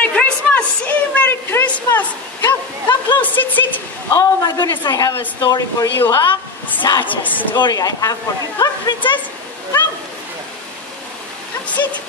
Merry Christmas! See, Merry Christmas! Come close, sit. Oh my goodness, I have a story for you, huh? Such a story I have for you. Come, princess, come. Come sit.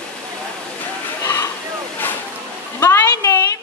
My name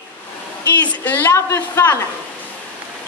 is Befana,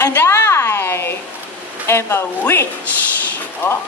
and I am a witch. Oh,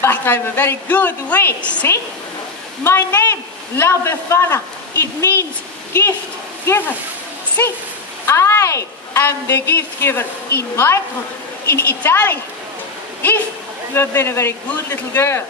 but I'm a very good witch, see? My name, Befana, it means gift giver. See, I am the gift giver in my country, in Italy. If you have been a very good little girl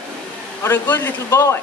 or a good little boy,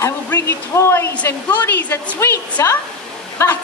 I will bring you toys and goodies and sweets, huh? But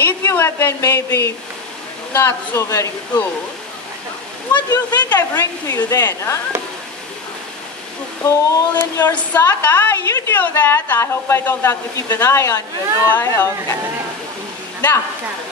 if you have been maybe not so very good, what do you think I bring to you then, huh? A hole in your sock? Ah, you do that. I hope I don't have to keep an eye on you, do I? Okay. Now,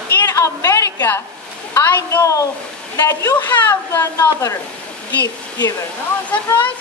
in America, I know that you have another gift giver. No, is that right?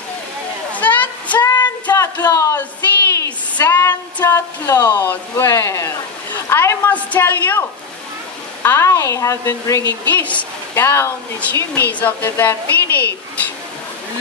Santa Claus. See, Santa Claus. Well, I must tell you, I have been bringing gifts down the chimneys of the Bambini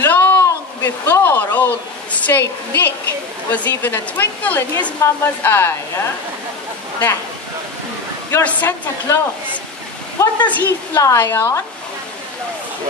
long before old Saint Nick was even a twinkle in his mama's eye. Huh? Now, your Santa Claus, what does he fly on?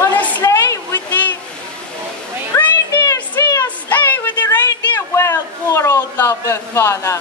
On a sleigh with the reindeer. See, a sleigh with the reindeer. Well, poor old Befana,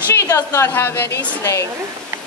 she does not have any sleigh.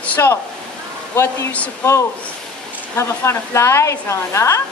So, what do you suppose Befana flies on, huh?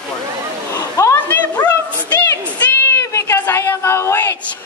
On the broomstick, see, because I am a witch.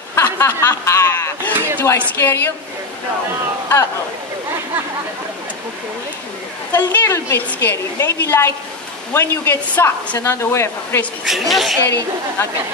Do I scare you? It's a little bit scary. Maybe like when you get socks and underwear for Christmas. A little scary. Okay.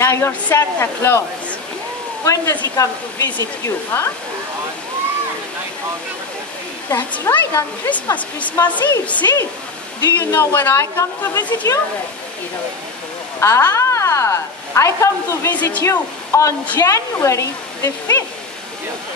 Now, your Santa Claus, when does he come to visit you, huh? That's right, on Christmas Eve, see? Do you know when I come to visit you? Ah, I come to visit you on January the 5th.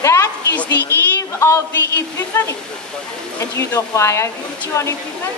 That is the eve of the Epiphany. And do you know why I visit you on Epiphany?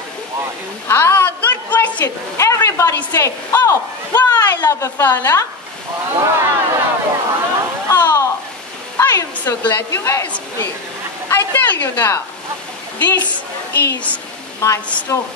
Ah, good question. Everybody say, oh, why, Befana? Oh, I am so glad you asked me. I tell you now, this is my story.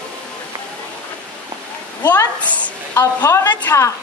Once upon a time,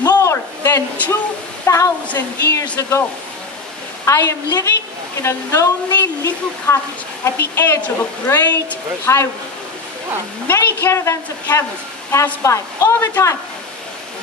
more than 2,000 years ago, I am living in a lonely little cottage at the edge of a great highway. Many caravans of camels pass by all the time.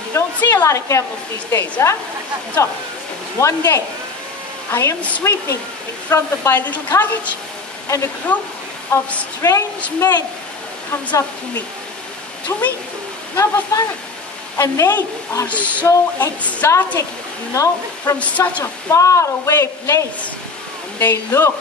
You don't see a lot of camels these days, huh? So, it was one day, I am sweeping in front of my little cottage, and a group of strange men comes up to me. To me, Befana. And they are so exotic, you know, from such a faraway place. And they look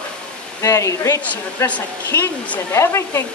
very rich, dressed like kings and everything.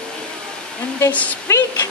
And they speak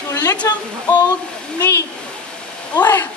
to little old me. Well,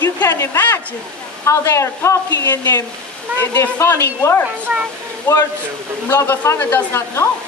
you can imagine how they are talking in their funny words. Words Befana does not know.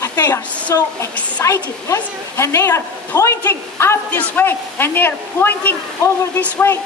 But they are so excited, yes? And they are pointing up this way, and they are pointing over this way.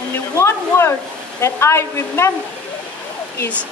And the one word that I remember is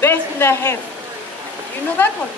Bethlehem. You know that word?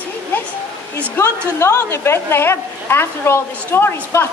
See, yes. It's good to know the Bethlehem after all the stories, but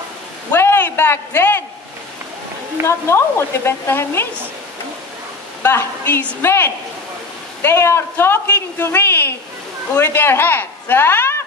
way back then, I do not know what the Bethlehem is. But these men, they are talking to me with their hands, huh?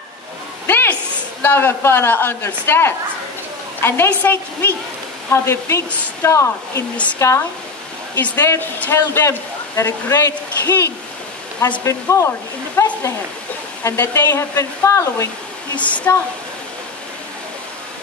This Befana understands. And they say to me how the big star in the sky is there to tell them that a great king has been born in the Bethlehem, and that they have been following his star.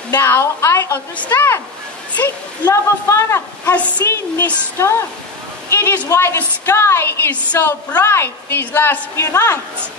Now I understand. See, Befana has seen this star. It is why the sky is so bright these last few nights.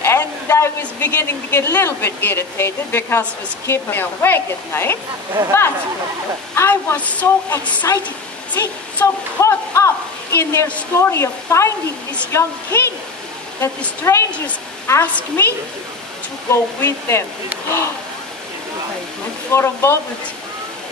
And I was beginning to get a little bit irritated because it was keeping me awake at night. But I was so excited See, so caught up in their story of finding this young king that the strangers ask me to go with them. And for a moment,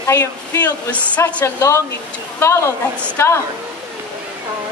I am filled with such a longing to follow that star.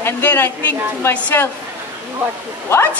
And then I think to myself, what?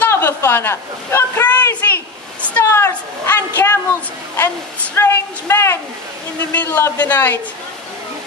No, Befana, you're crazy! Stars and camels and strange men in the middle of the night.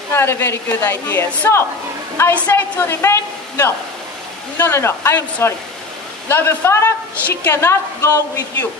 Not a very good idea. So, I say to the men, no, I am sorry. La Befana, she cannot go with you.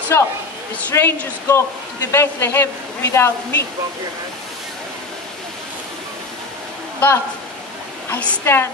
So, the strangers go to the Bethlehem without me. But I stand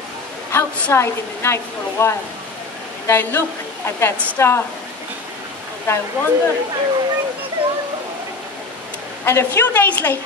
outside in the night for a while, and I look at that star, and I wonder. And a few days later,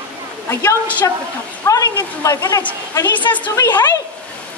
a young shepherd comes running into my village, and he says to me, hey,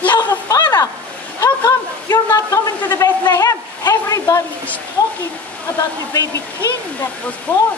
La Befana, how come you're not coming to the Bethlehem? Everybody is talking about the baby king that was born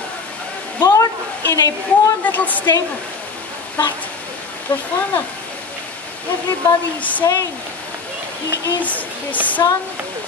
in a poor little stable. But Befana, everybody is saying he is the Son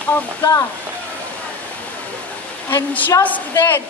of God. And just then,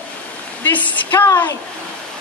the sky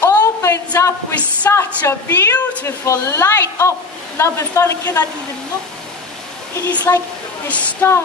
opens up with such a beautiful light. Oh, now Befana cannot even look. It is like the star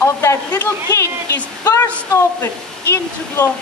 of that little king is burst open into glory.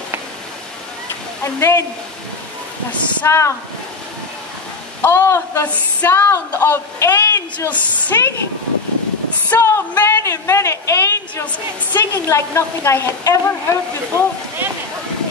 And then the sound. Oh, the sound of angels singing. So many, many angels singing like nothing I had ever heard before.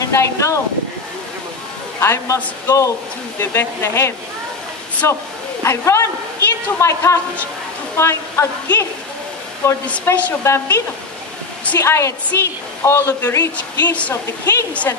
And I know I must go to the Bethlehem. So I run into my cottage to find a gift for the special bambino. See, I had seen all of the rich gifts of the kings, and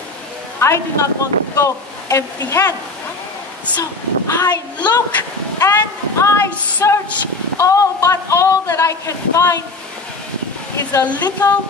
I do not want to go empty-handed. So I look and I search. Oh, but all that I can find is a little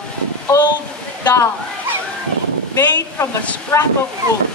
old doll made from a scrap of wood.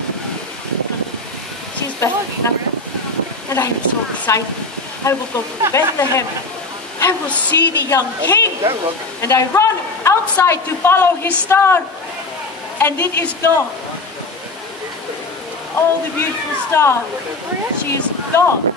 She's Bethlehem, and I am so excited. I will go to Bethlehem. I will see the young king, and I run outside to follow his star, and it is gone. Oh, the beautiful star, she is gone.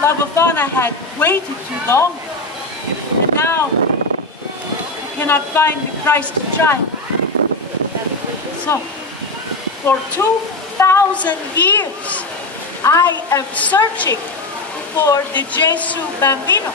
La Befana had waited too long, and now I cannot find the Christ child. So, for 2,000 years, I am searching for the Jesu Bambino,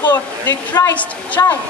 for the Christ child.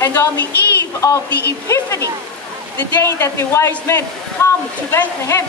And on the eve of the Epiphany, the day that the wise men come to Bethlehem,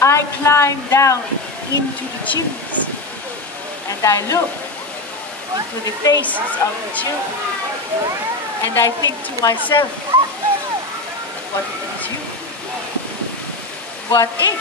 I climb down into the chimneys and I look into the faces of the children, and I think to myself, what if you? What if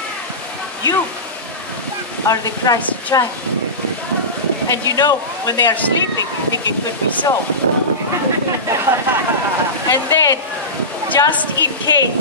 you are the Christ child? And you know, when they are sleeping, you think it could be so. And then, just in case,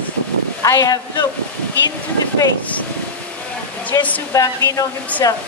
I have looked into the face of Jesu Bambino himself,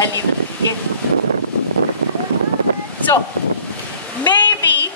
I leave it again. So, maybe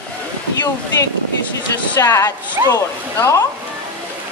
you think this is a sad story, no?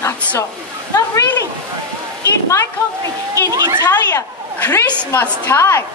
Not so. Not really. In my country, in Italia, Christmas time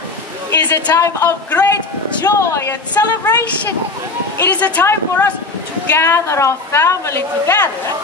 is a time of great joy and celebration. It is a time for us to gather our family together.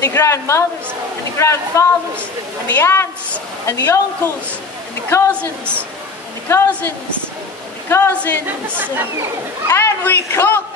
The grandmothers and the grandfathers and the aunts and the uncles and the cousins and the cousins and the cousins. And we cook,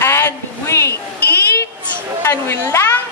and we eat and we laugh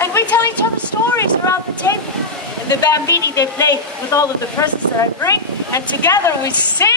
and we tell each other stories around the table. And the bambini, they play with all of the presents that I bring. And together we sing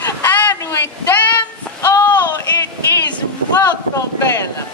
and we dance. Oh, it is molto bella.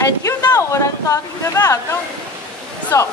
And you know what I'm talking about, don't you? So,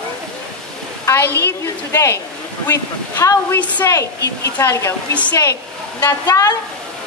I leave you today with how we say in Italian. We say Natale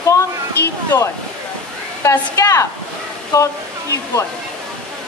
con i tuoi, Pascal con i tuoi.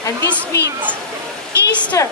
And this means Easter,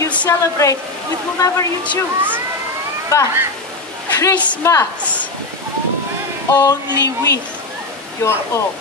you celebrate with whomever you choose. But Christmas only with your own.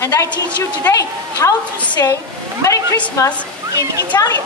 And I teach you today how to say Merry Christmas in Italian.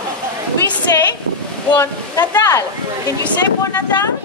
We say Buon Natale. Can you say Buon Natale?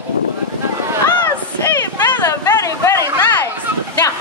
Ah, see, Bella, very, very nice. Now,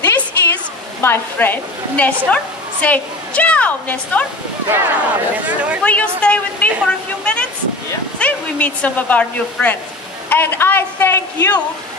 this is my friend, Nestor. Say, ciao, Nestor. Ciao, Nestor. Will you stay with me for a few minutes? Yeah. See, we meet some of our new friends. And I thank you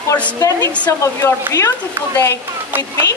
for spending some of your beautiful day with me.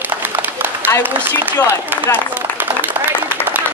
I wish you joy. Grazie. All right, you